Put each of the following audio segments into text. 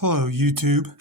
Hello YouTube,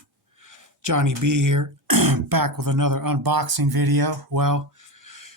Johnny B here, back with another unboxing video. Well,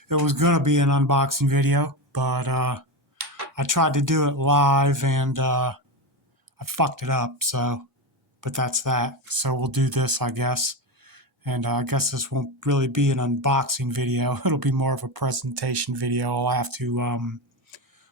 it was gonna be an unboxing video, but I tried to do it live and I fucked it up, but that's that. So we'll do this, I guess. And I guess this won't really be an unboxing video. It'll be more of a presentation video. I'll have to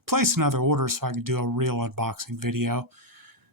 place another order so I can do a real unboxing video.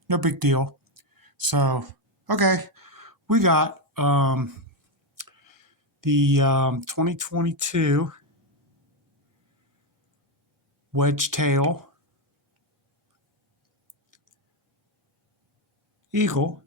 No big deal. So, okay. We got the 2022 wedge tail eagle.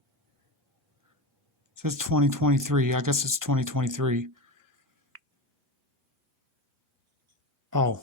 It says 2023. I guess it's 2023. Oh,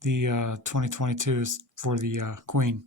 the 2022 is for the queen,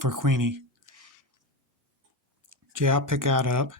for Queenie. Yeah, I'll pick that up.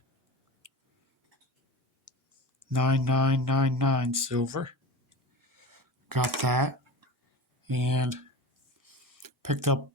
9999 silver. Got that. And picked up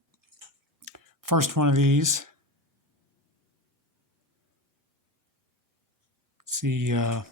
first one of these. It's the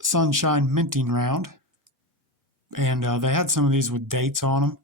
Sunshine Minting Round. And they had some of these with dates on them.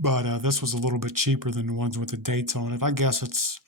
But this was a little bit cheaper than the ones with the dates on it. I guess it's,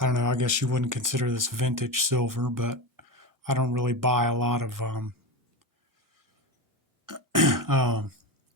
I don't know, I guess you wouldn't consider this vintage silver, but I don't really buy a lot of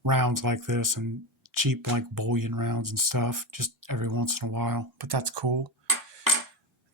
rounds like this and cheap like bullion rounds and stuff, just every once in a while. But that's cool.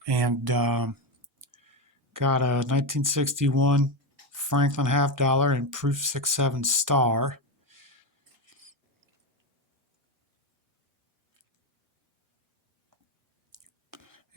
And got a 1961 Franklin half dollar and proof 6.7 star.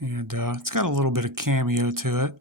And it's got a little bit of cameo to it.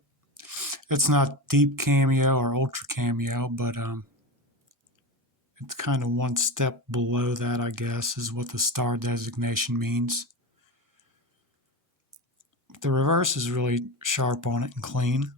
It's not deep cameo or ultra cameo, but it's kind of one step below that, I guess, is what the star designation means. The reverse is really sharp on it and clean.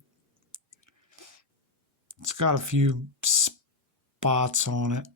It's got a few spots on it,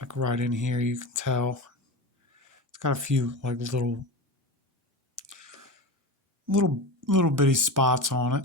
like right in here, you can tell. It's got a few like little bitty spots on it.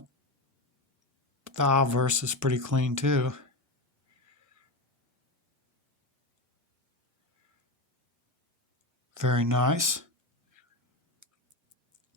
But the obverse is pretty clean too. Very nice.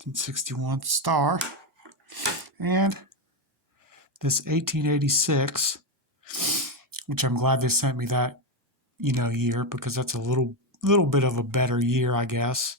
1961 star. And this 1886, which I'm glad they sent me that, year, because that's a little bit of a better year, I guess,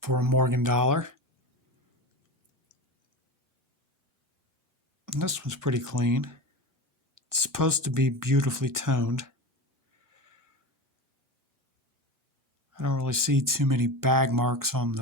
for a Morgan dollar. And this one's pretty clean. It's supposed to be beautifully toned. I don't really see too many bag marks on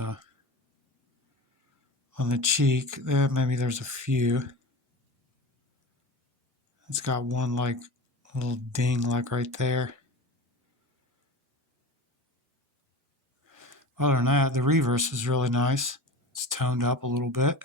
the cheek. Maybe there's a few. It's got one like little ding like right there. Other than that, the reverse is really nice. It's toned up a little bit.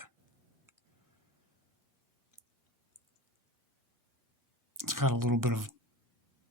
It's got a little bit of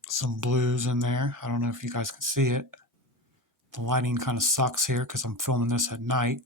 some blues in there. I don't know if you guys can see it. The lighting kind of sucks here because I'm filming this at night.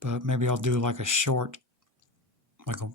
But maybe I'll do like a short, like a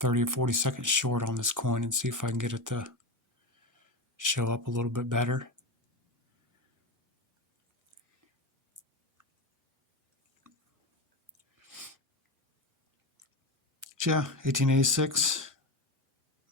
30 or 40 second short on this coin and see if I can get it to show up a little bit better. Yeah, 1886,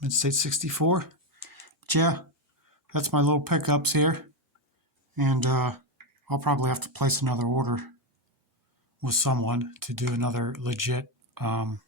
Mid-State 64. Yeah, that's my little pickups here. And I'll probably have to place another order with someone to do another legit unboxing,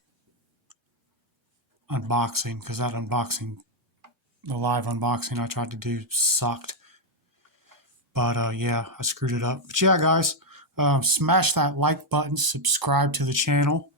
because that unboxing, the live unboxing I tried to do sucked. But yeah, I screwed it up. But yeah, guys, smash that like button, subscribe to the channel,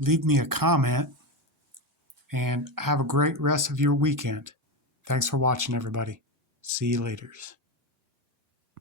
leave me a comment, and have a great rest of your weekend. Thanks for watching, everybody. See you later.